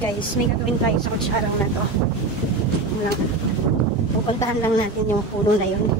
Guys, may gagawin tayo sa kutsarang na to. Pupuntahan lang natin yung puno na yun.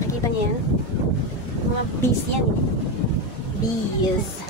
Nakikita niyo yan? Mga bees yan eh. Bees.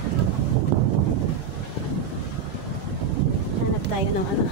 Hanap tayo ng ano.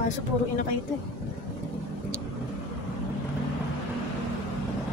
Kaso puro inakay ito.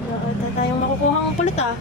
Wala tayong makukuha ang kulit ah.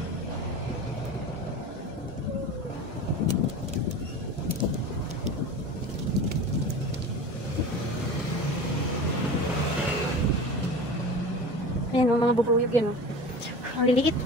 Ayan o, mga bubuyog yan o. Ang liliit.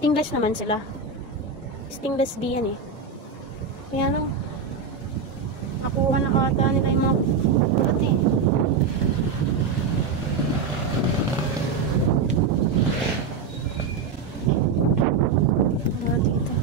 Stingless naman sila. Stingless di yan eh. Kaya no, nakuha na kata nila yung mga kulat eh. Ano dito?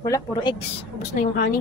Wala, puro eggs. Ubus na yung honey.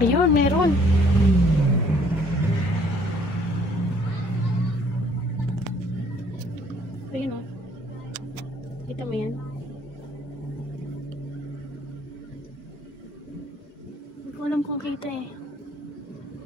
Ayun, meron. Ayun o. Kita mo yan? Hindi ko alam kung kita eh.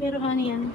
Pero ano yan?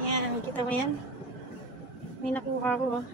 Ayan, kita mo yan? May nakuha ko.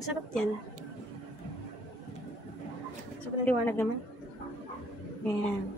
Masarap yan. Sobrang liwanag naman. Ayan.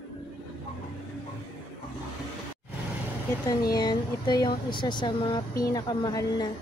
Ito niyan. Ito yung isa sa mga pinakamahal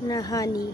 na honey.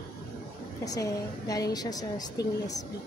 Kasi galing siya sa stingless bee.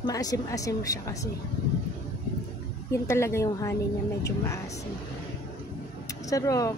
Maasim-asim siya kasi. Yun talaga yung honey niya, medyo maasim. Sarap.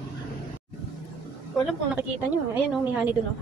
Wala kung nakikita nyo. Ayan o, may honey dun o.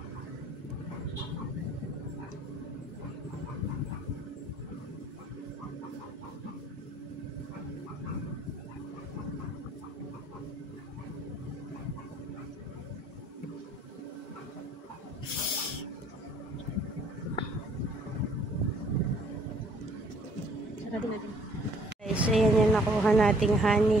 Guys, ayan yung nakuha nating honey.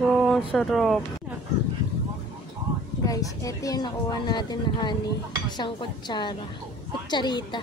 Bong, sarap. Guys, ito yung nakuha natin na honey. Isang kutsara. Kutsarita.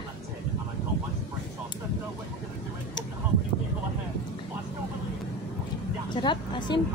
Sarap, asim.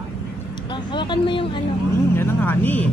Hawakan mo yung ano. Yan ang honey.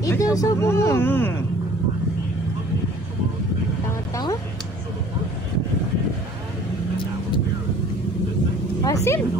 Ito sa bumo. Tanga-tanga. Asim.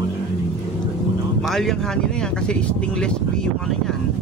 Mahal yung honey na yan kasi stingless bee yung ano yan.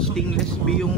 Stingless bee yung...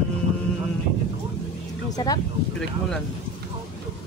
Ang sarap. Direct mo lang.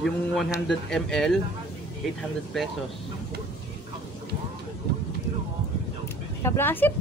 Yung 100 ml, 800 pesos. Sobrang asim.